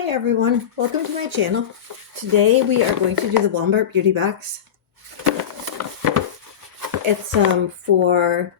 Hi everyone, welcome to my channel. Today we are going to do the Walmart Beauty Box. It's for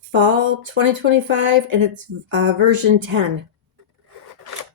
fall 2025 and it's version 10.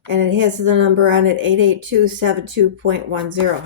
And it has the number on it 88272.10. I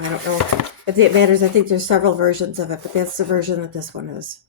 don't know if it matters. I think there's several versions of it, but that's the version that this one is.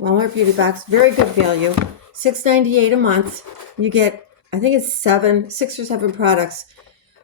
Walmart Beauty Box, very good value. $6.98 a month. You get, I think it's 6 or 7 products.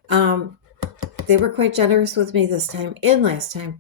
They were quite generous with me this time and last time.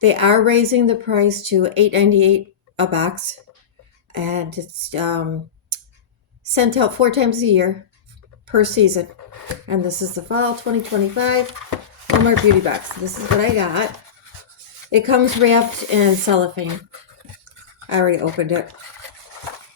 They are raising the price to $8.98 a box, and it's sent out 4 times a year per season. And this is the fall 2025 Walmart Beauty Box. This is what I got. It comes wrapped in cellophane. I already opened it,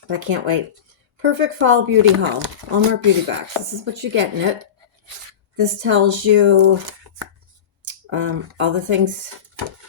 but I can't wait. Perfect Fall Beauty Haul, Walmart Beauty Box. This is what you get in it. This tells you all the things.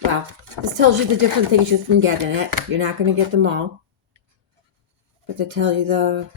Wow, this tells you the different things you can get in it. You're not going to get them all, but they tell you the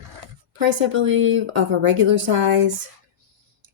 price, I believe, of a regular size.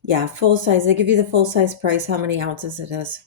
Yeah, full size. They give you the full size price, how many ounces it is,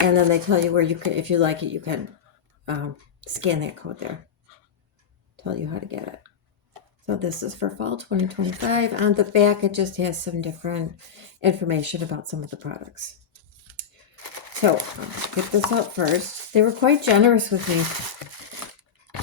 and then they tell you where you can, if you like it, you can scan that code there. Tell you how to get it. So this is for fall 2025. On the back, it just has some different information about some of the products. So I'll get this out first. They were quite generous with me.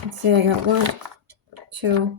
Let's see, I got 1, 2,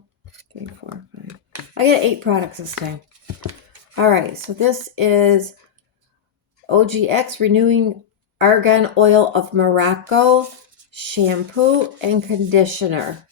3, 4, 5. I got 8 products this time. All right, so this is OGX Renewing Argan Oil of Morocco shampoo and conditioner.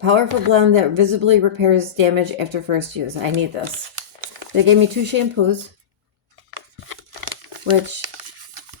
Powerful blend that visibly repairs damage after first use. I need this. They gave me 2 shampoos, which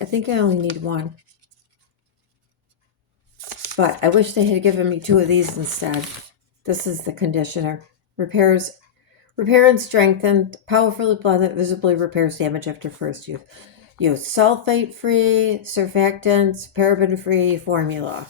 I think I only need 1. But I wish they had given me 2 of these instead. This is the conditioner. Repair and strengthen. Powerful blend that visibly repairs damage after first use. Sulfate-free, surfactants, paraben-free formula.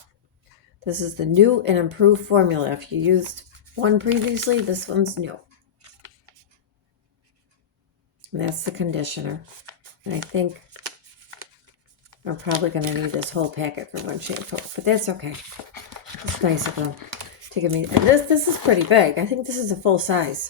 This is the new and improved formula. If you used one previously, this one's new. And that's the conditioner. And I think I'm probably going to need this whole packet for 1 shampoo, but that's okay. It's nice of them to give me. And this is pretty big. I think this is a full size.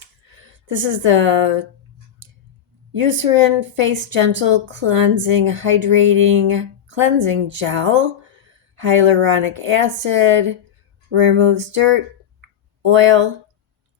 This is the Eucerin Face Gentle Hydrating Cleansing Gel. Hyaluronic acid, removes dirt, oil,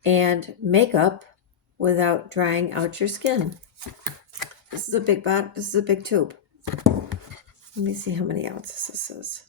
and makeup without drying out your skin. This is a big bottle. This is a big tube. Let me see how many ounces this is.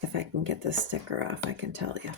If I can get this sticker off, I can tell you.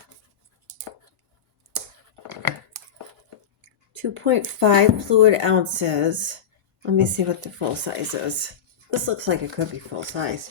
2.5 fluid ounces. Let me see what the full size is. This looks like it could be full size.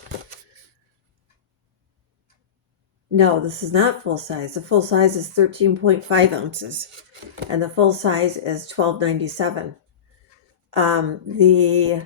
No, this is not full size. The full size is 13.5 ounces. And the full size is $12.97. The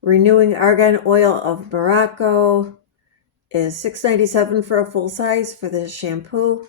Renewing Argan Oil of Morocco is $6.97 for a full size for the shampoo.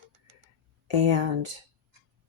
And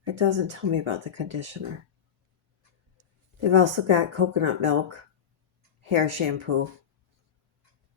it doesn't tell me about the conditioner. They've also got coconut milk hair shampoo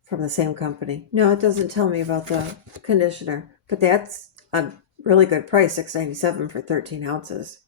from the same company. No, it doesn't tell me about the conditioner, but that's a really good price, $6.97 for 13 ounces.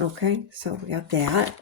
Okay, so we got that.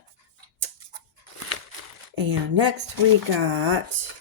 And next we got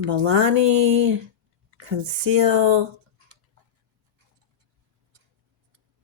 Milani Conceal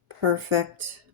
Perfect.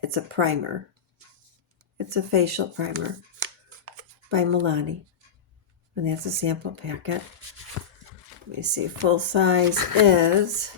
It's a primer. It's a facial primer by Milani. And that's a sample packet. Let me see. Full size is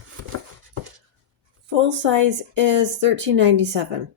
$13.97.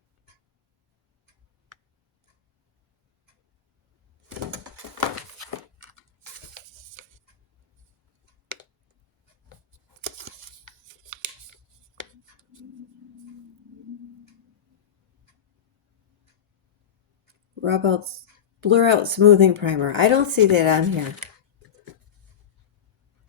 Blur out smoothing primer. I don't see that on here.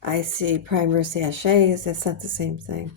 I see primer sachets. That's not the same thing.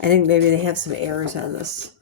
I think maybe they have some errors on this.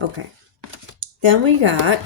Okay. Then we got,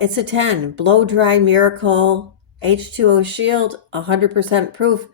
it's a 10. Blow Dry Miracle H2O Shield, 100% proof.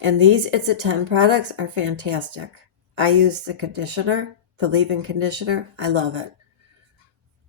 And these It's a 10 products are fantastic. I use the conditioner, the leave-in conditioner. I love it.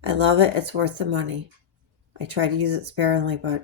I love it. It's worth the money. I try to use it sparingly, but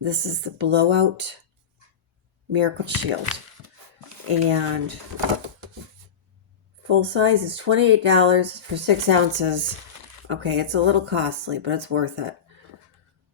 this is the Blowout Miracle Shield. And full size is $28 for 6 ounces. Okay, it's a little costly, but it's worth it.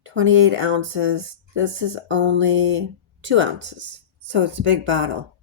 28 ounces. This is only 2 ounces. So it's a big bottle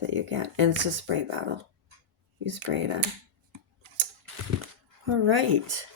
that you get. And it's a spray bottle. You spray it on. All right.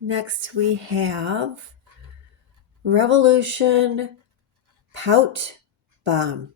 Next we have Revolution Pout Balm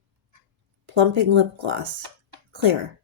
Plumping Lip Gloss. Clear.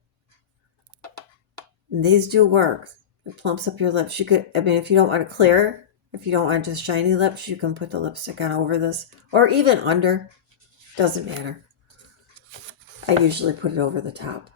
And these do work. It plumps up your lips. You could, I mean, if you don't want it clear, if you don't want just shiny lips, you can put the lipstick on over this, or even under. Doesn't matter. I usually put it over the top.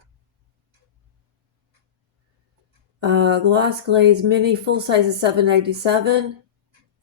Gloss Glaze Mini full size is $7.97,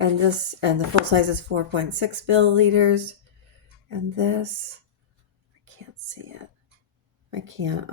and the full size is 4.6 milliliters. And this, I can't see it. I can't.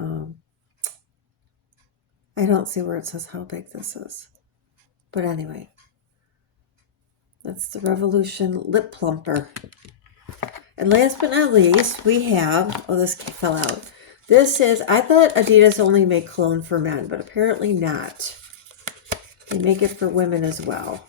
I don't see where it says how big this is. But anyway, that's the Revolution Lip Plumper. And last but not least, we have, oh, this fell out. This is, I thought Adidas only made cologne for men, but apparently not. They make it for women as well.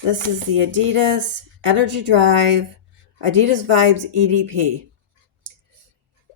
This is the Adidas Energy Drive, Adidas Vibes EDP.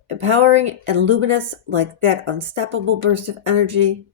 Empowering and luminous like that unstoppable burst of energy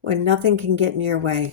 when nothing can get in your way.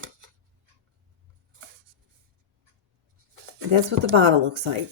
And that's what the bottle looks like.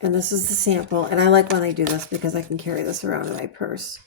And this is the sample. And I like when they do this because I can carry this around in my purse.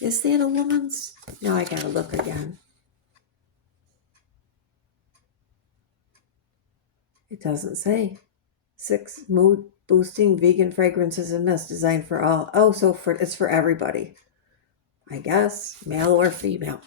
Is that a woman's? Now I gotta look again. It doesn't say. 6 mood boosting vegan fragrances and mist designed for all. Oh, so it's for everybody. I guess, male or female.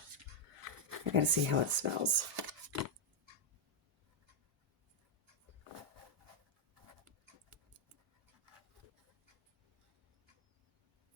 I gotta see how it smells.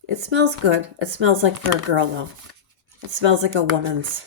It smells good. It smells like for a girl though. It smells like a woman's.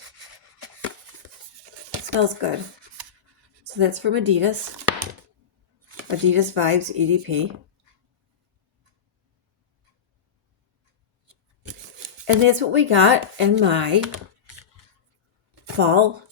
It smells good. So that's from Adidas. Adidas Vibes EDP. And that's what we got in my fall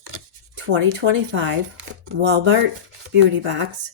2025 Walmart beauty box.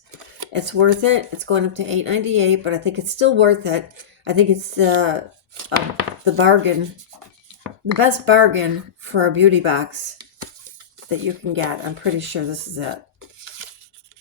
It's worth it. It's going up to $8.98, but I think it's still worth it. I think it's the bargain, the best bargain for a beauty box that you can get. I'm pretty sure this is it.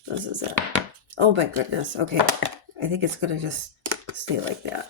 This is it. Oh my goodness. Okay. I think it's going to just stay like that.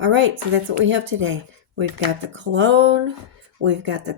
All right. So that's what we have today. We've got the cologne. We've got the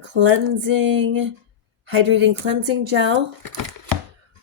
hydrating cleansing gel.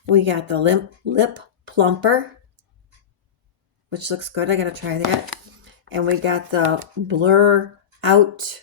We got the lip plumper, which looks good. I got to try that. And we got the blur out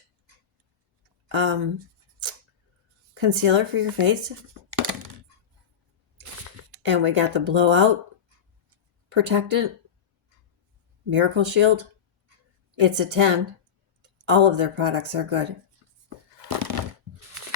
concealer for your face. And we got the blowout protectant Miracle Shield. It's a 10. All of their products are good.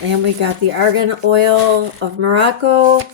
And we got the Argan Oil of Morocco, 2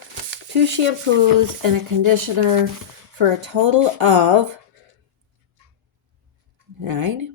shampoos, and a conditioner for a total of 8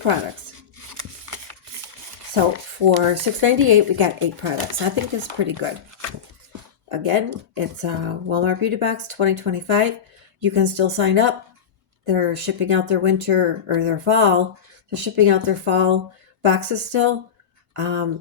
products. So for $6.98, we got 8 products. I think that's pretty good. Again, it's a Walmart Beauty Box 2025. You can still sign up. They're shipping out their winter or their fall. They're shipping out their fall boxes still.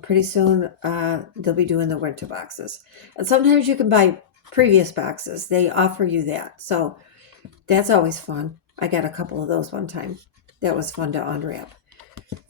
Pretty soon, they'll be doing the winter boxes. And sometimes you can buy previous boxes. They offer you that. So that's always fun. I got a couple of those one time. That was fun to unwrap.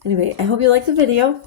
Anyway, I hope you liked the video.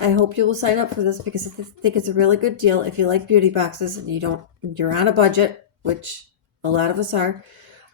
I hope you will sign up for this because I think it's a really good deal. If you like beauty boxes and you're on a budget, which a lot of us are,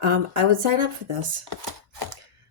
I would sign up for this.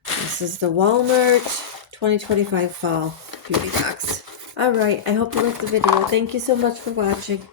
This is the Walmart 2025 Fall Beauty Box. All right. I hope you liked the video. Thank you so much for watching.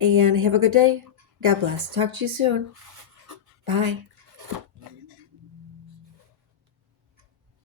And have a good day. God bless. Talk to you soon. Bye.